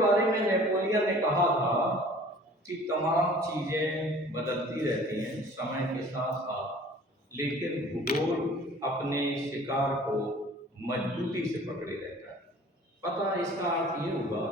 बारे में नेपोलियन ने कहा था कि तमाम चीजें बदलती रहती हैं समय के साथ साथ, लेकिन भूगोल अपने शिकार को मजबूती से पकड़े रहता है। पता इसका अर्थ ये हुआ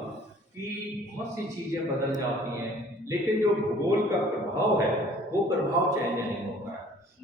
कि बहुत सी चीजें बदल जाती हैं, लेकिन जो भूगोल का प्रभाव है वो प्रभाव चेंज नहीं होता है।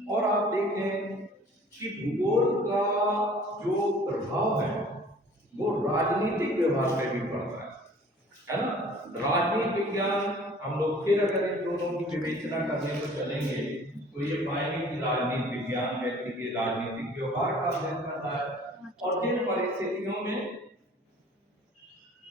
और आप देखें कि भूगोल का जो प्रभाव है वो राजनीतिक व्यवहार पे भी पड़ता है ना। राजनीतिक विज्ञान हम लोग फिर अगर इन दोनों की विवेचना करने को चलेंगे तो ये पाएंगे कि राजनीतिक विज्ञान व्यक्ति के राजनीतिक व्यवहार का अध्ययन करता है, और जिन परिस्थितियों में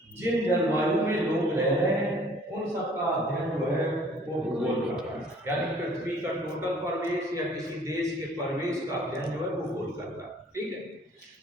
जिन जलवायु में लोग रह रहे हैं उन सबका अध्ययन जो है वो भूगोल करता है। यानी पृथ्वी का टोटल परिवेश या किसी देश के परिवेश का अध्ययन जो है भूगोल करता है। ठीक है,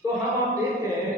तो हम आप देखते हैं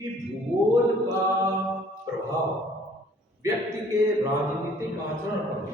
कि भूगोल का प्रभाव व्यक्ति के राजनीतिक आचरण पर भी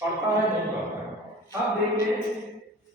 पड़ता है नहीं पड़ता है। आप देखिए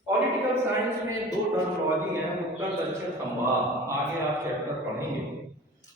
पॉलिटिकल साइंस में दो टर्मिनोलॉजी है, उत्तर दक्षिण संवाद, आगे आप चैप्टर पढ़ेंगे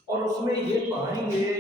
और उसमें ये पाएंगे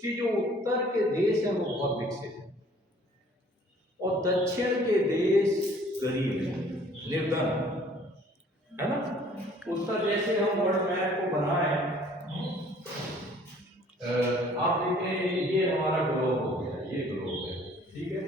कि जो उत्तर के देश हैं वो बहुत विकसित हैं और दक्षिण के देश गरीब हैं, निर्धन है ना। उत्तर जैसे हम वर्ल्ड मैप को बनाए, आप देखें ये हमारा ग्लोब हो गया, ये ग्लोब है, ठीक है,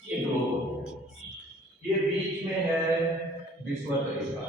ये ग्लोब, ये बीच में है विश्व रेखा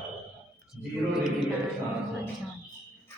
0 डिग्री अक्षांश,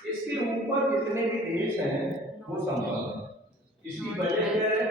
इसके ऊपर जितने भी देश हैं वो समतल है। इसकी वजह है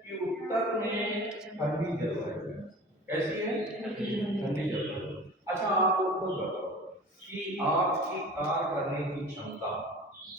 कि उत्तर में ठंडी जलवायु है। कैसी है? ठंडी जलवायु। अच्छा आप लोग खुद बताओ कि आपकी कार्य करने की क्षमता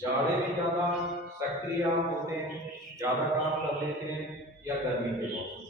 जाड़े में ज्यादा सक्रिय होते हैं, ज्यादा काम कर लेते हैं, या गर्मी के मौसम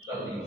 सर्दियों?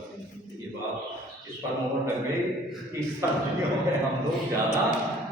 ये बात इस पर मोहर लग गई कि सर्दियों में हम लोग ज्यादा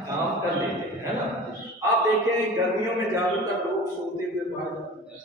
काम कर लेते हैं, है ना। आप देखें गर्मियों में ज्यादातर लोग सोते हुए पाए जाते हैं,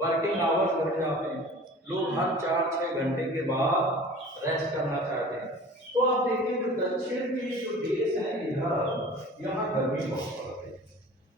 वर्किंग आवर्स बढ़ जाते हैं, लोग हर 4-6 घंटे के बाद रेस्ट करना चाहते हैं। तो आप देखिए जो दक्षिण के जो देश हैं इधर यहाँ गर्मी बहुत पड़ रही है,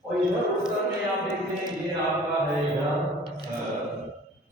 और इधर उत्तर में आप देखते हैं ये आपका है इधर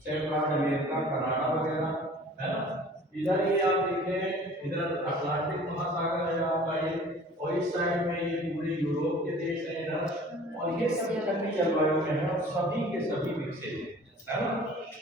सेंट्रल अमेरिका, कनाडा वगैरह, है ना। इधर ये आप देखें इधर अटलांटिक महासागर है आपका ये, और इस साइड में ये पूरे यूरोप के देश हैं इधर, और ये सभी ठंडी जलवायु में है और सभी के सभी विकसित है ना।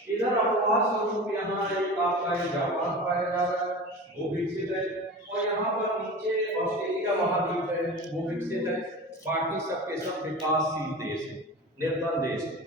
इधर अपवाद स्वरूप यहाँ एक आपका ये जापान पाया जा रहा है, वो विकसित है, और यहाँ पर नीचे ऑस्ट्रेलिया महाद्वीप है, वो विकसित है, बाकी सबके सब विकासशील देश है, निर्धन देश है।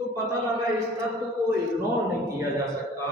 तो पता लगा इस तथ्य को इग्नोर नहीं किया जा सकता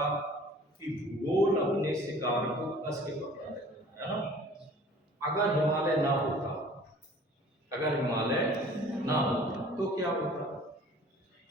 कि भूगोल अपने शिकार को कस के पकड़ा है ना। अगर हिमालय ना होता, अगर हिमालय ना होता तो क्या होता?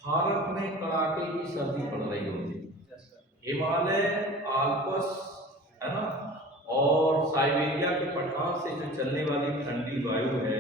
भारत में कड़ाके की सर्दी पड़ रही होती, हिमालय, आल्प्स, है ना, और साइबेरिया के पठार से जो चलने वाली ठंडी वायु है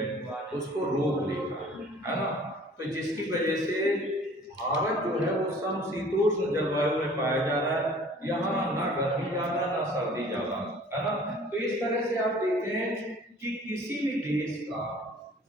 उसको रोक लेगा, है ना। तो जिसकी वजह से भारत जो है वो समशीतोष्ण जलवायु में पाया जा रहा है, यहाँ ना गर्मी ज्यादा ना सर्दी ज्यादा, है ना। तो इस तरह से आप देखें कि किसी भी देश का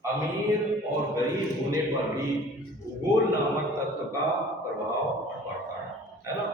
अमीर और गरीब होने पर भी भूगोल नामक तत्व का प्रभाव पड़ता है ना।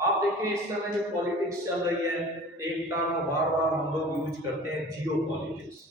आप देखिए इस समय जो पॉलिटिक्स चल रही है, एक टर्म बार बार हम लोग यूज करते हैं, जियो पॉलिटिक्स,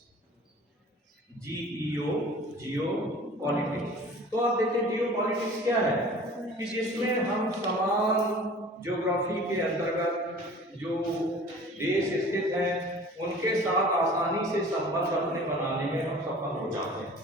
GEO, जियो पॉलिटिक्स। तो आप देखिए जियो पॉलिटिक्स क्या है कि जिसमें हम समान ज्योग्राफी के अंतर्गत जो देश स्थित हैं उनके साथ आसानी से संबंध अपने बनाने में हम सफल हो जाते हैं।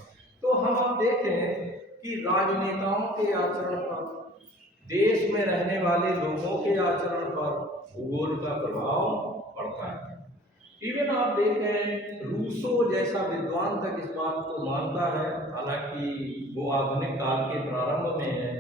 तो हम अब देखें कि राजनेताओं के आचरण पर, देश में रहने वाले लोगों के आचरण पर भूगोल का प्रभाव पड़ता है। इवन आप देखें रूसो जैसा विद्वान तक इस बात को मानता है, हालांकि वो आधुनिक काल के प्रारंभ में है,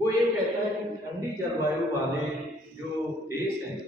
वो ये कहता है कि ठंडी जलवायु वाले जो देश हैं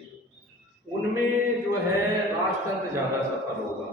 उनमें जो है राजतंत्र ज़्यादा सफल होगा,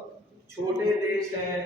छोटे देश हैं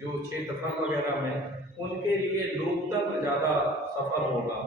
जो क्षेत्रफल वगैरह में उनके लिए लोकतंत्र ज़्यादा सफल होगा,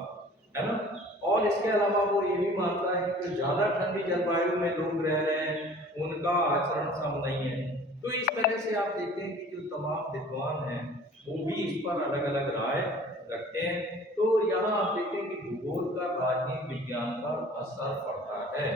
है ना। और इसके अलावा वो ये भी मानता है कि जो ज़्यादा ठंडी जलवायु में लोग रह रहे हैं उनका आचरण सम नहीं है। तो इस तरह से आप देखते हैं कि जो तमाम विद्वान हैं वो भी इस पर अलग अलग राय रखते हैं। तो यहाँ आप देखें कि भूगोल का राजनीतिक विज्ञान पर असर पड़ता है।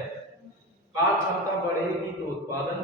कार्य क्षमता बढ़ेगी तो उत्पादन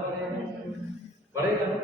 बढ़ेगा ना।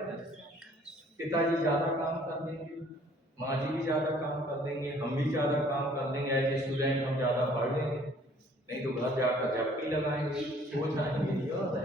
पिताजी ज्यादा काम कर देंगे, माँ जी भी ज्यादा काम कर देंगे, हम भी ज्यादा काम कर देंगे, एज ए स्टूडेंट हम ज्यादा पढ़ लेंगे, नहीं तो घर जाकर झपकी लगाएंगे, सो जाएंगे, ये होता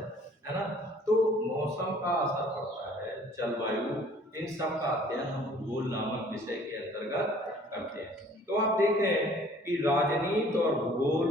है ना। तो मौसम का असर पड़ता है, जलवायु, इन सब का अध्ययन हम भूगोल नामक विषय के अंतर्गत करते हैं। तो आप देखें कि राजनीति और भूगोल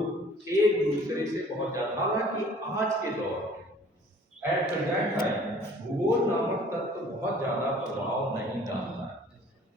एक दूसरे से बहुत ज्यादा, हालांकि आज के दौर में एट प्रेजेंट टाइम भूगोल नामक तत्व बहुत ज्यादा प्रभाव नहीं डालता है।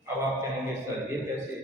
अब आप कहेंगे सर ये कैसे?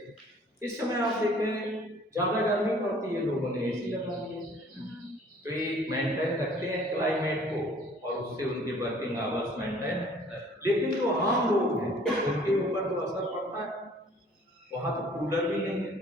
इस समय आप देखें ज्यादा गर्मी पड़ती है, लोगों ने एसी लगा दिए, तो ये मेंटेन रखते हैं क्लाइमेट को और उससे उनके वर्किंग आवर्स मेंटेन। लेकिन जो आम लोग हैं उनके ऊपर तो असर पड़ता है, वहाँ तो कूलर भी नहीं है,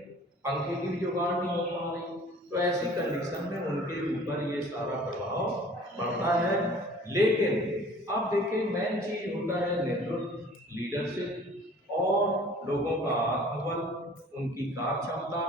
पंखे की भी जुगाड़ नहीं हो पा रही, तो ऐसी कंडीशन में उनके ऊपर ये सारा प्रभाव पड़ता है। लेकिन आप देखें मेन चीज होता है नेतृत्व, लीडरशिप और लोगों का आत्मबल, उनकी कार्य क्षमता,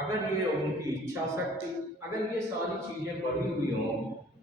अगर ये उनकी इच्छा शक्ति, अगर ये सारी चीजें बढ़ी हुई हों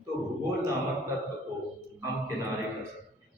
तो भूगोल नामक तत्व को हम किनारे कर सकते हैं।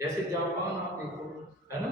जैसे जापान आप देखो, है ना,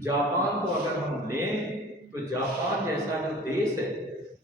जापान को अगर हम लें तो जापान जैसा जो देश है,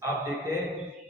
आप देखें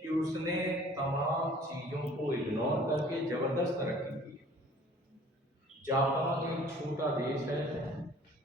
कि उसने तमाम चीजों को इग्नोर करके जबरदस्त तरक्की की है। जापान एक छोटा देश है,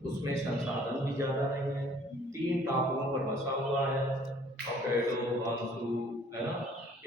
उसमें संसाधन भी ज्यादा नहीं है, 3 टापुओं पर बसा हुआ है, होक्काइडो, हॉन्शू, है ना,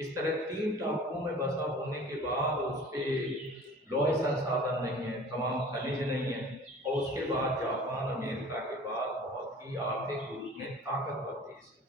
इस तरह 3 टापुओं में बसा होने के बाद उस पर लौह संसाधन नहीं है, तमाम खनिज नहीं है, और उसके बाद जापान अमेरिका के बाद बहुत ही आर्थिक रूप में ताकतवर देश है।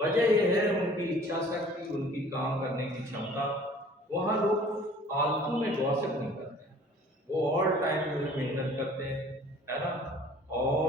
वजह यह है उनकी इच्छा शक्ति, उनकी काम करने की क्षमता। वहाँ लोग फालतू में गॉसिप नहीं करते, वो ऑल टाइम जो है मेहनत करते हैं, है ना, और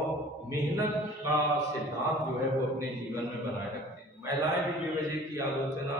मेहनत का सिद्धांत जो है वो अपने जीवन में बनाए रखते हैं। महिलाएं भी बेवजह की आलोचना,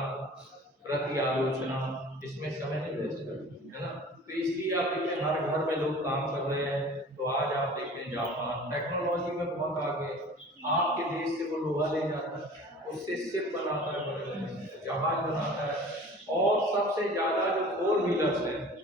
प्रति आलोचना, इसमें समय नहीं वेस्ट करती, है ना। तो इसलिए आप देखें हर घर में लोग काम कर रहे हैं। तो आज आप देखें जापान टेक्नोलॉजी में बहुत आगे, आपके देश से वो लोहा ले जाता है, उससे शिप बनाता है, बड़े बड़े जहाज बनाता है, और सबसे ज्यादा जो 4 व्हीलर्स हैं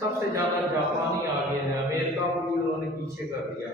सबसे ज्यादा जापानी आगे है, अमेरिका को भी उन्होंने पीछे कर दिया,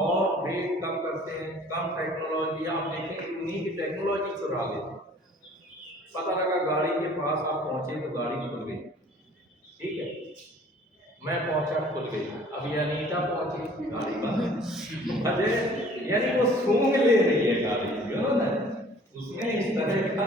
और रेट कम करते हैं, कम टेक्नोलॉजी। आप देखें उन्हीं की टेक्नोलॉजी चुरा लेते हैं, पता लगा गाड़ी के पास आप पहुंचे तो गाड़ी खुल गई, ठीक है, मैं पहुंचा खुल गई, अभी अनीता पहुंची गाड़ी बंद। अरे यानी वो सूंघ ले रही है गाड़ी, जो ना उसमें इस तरह का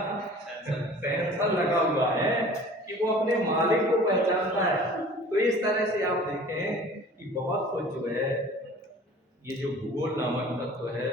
सेंसर लगा हुआ है कि वो अपने मालिक को पहचानता है। तो इस तरह से आप देखें कि बहुत कुछ जो है ये जो भूगोल नामक तत्व है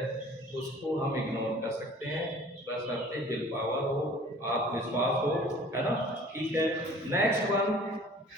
उसको हम इग्नोर कर सकते हैं, बस अपने विल पावर हो, आत्मविश्वास हो, है ना। ठीक है, नेक्स्ट वन